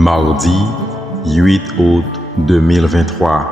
Mardi 8 août 2023.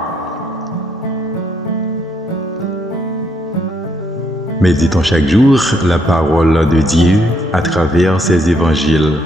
Méditons chaque jour la parole de Dieu à travers ses évangiles.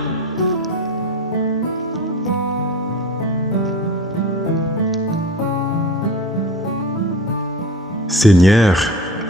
Seigneur,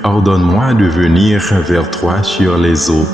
ordonne-moi de venir vers toi sur les eaux.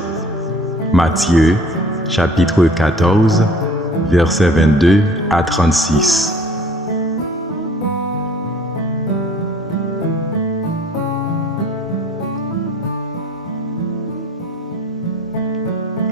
Matthieu, chapitre 14, versets 22 à 36.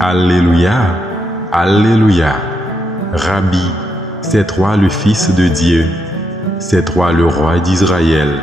Alléluia, Alléluia. Rabbi, c'est toi le Fils de Dieu, c'est toi le Roi d'Israël.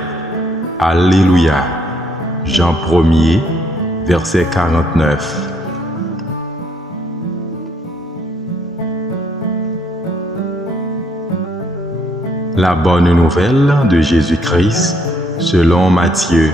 Alléluia. Jean 1er, verset 49. La bonne nouvelle de Jésus-Christ selon Matthieu.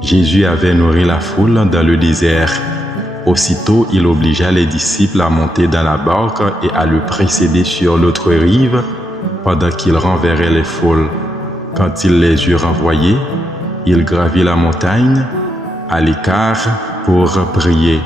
Jésus avait nourri la foule dans le désert. Aussitôt, il obligea les disciples à monter dans la barque et à le précéder sur l'autre rive pendant qu'il renverrait les foules. Quand il les eut renvoyés, il gravit la montagne à l'écart pour prier.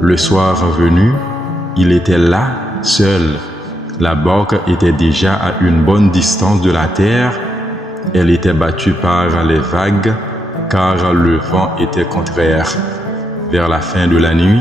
Le soir venu, il était là, seul. La barque était déjà à une bonne distance de la terre. Elle était battue par les vagues, car le vent était contraire. Vers la fin de la nuit,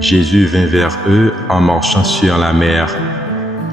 Jésus vint vers eux en marchant sur la mer.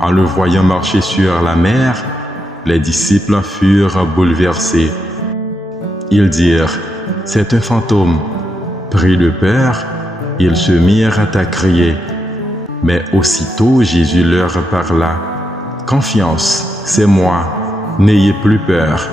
En le voyant marcher sur la mer, les disciples furent bouleversés. Ils dirent, « C'est un fantôme !» Pris de peur, ils se mirent à crier. Mais aussitôt Jésus leur parla, « Confiance, c'est moi, n'ayez plus peur. »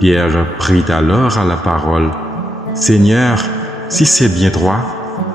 Pierre prit alors la parole, « Seigneur, si c'est bien toi,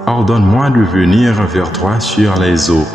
ordonne-moi de venir vers toi sur les eaux. »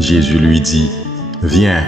Jésus lui dit, « Viens. »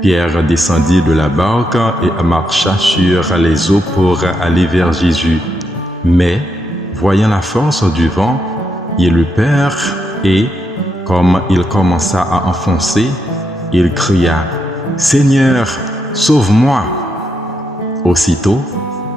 Pierre descendit de la barque et marcha sur les eaux pour aller vers Jésus. Mais, voyant la force du vent, il eut peur et, comme il commença à enfoncer, il cria, « Seigneur, sauve-moi !» Aussitôt,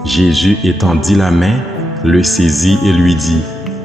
Jésus étendit la main, le saisit et lui dit,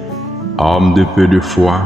« Homme de peu de foi,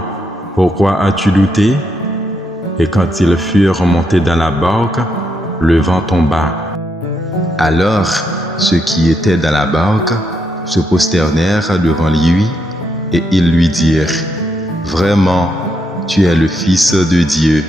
pourquoi as-tu douté ?» Et quand ils furent montés dans la barque, le vent tomba. Alors, ceux qui étaient dans la barque se prosternèrent devant lui et ils lui dirent, « Vraiment, tu es le Fils de Dieu. »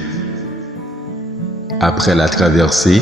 Après la traversée,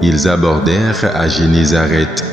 ils abordèrent à Génézareth.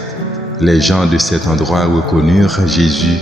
Les gens de cet endroit reconnurent Jésus.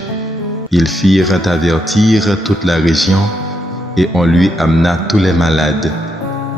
Ils firent avertir toute la région et on lui amena tous les malades.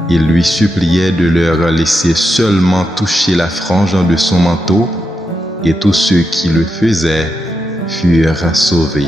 Ils lui suppliaient de leur laisser seulement toucher la frange de son manteau, et tous ceux qui le faisaient furent sauvés.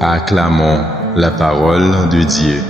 Acclamons la parole de Dieu.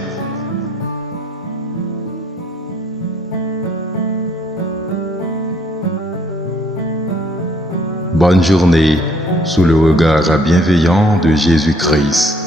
Bonne journée sous le regard bienveillant de Jésus-Christ.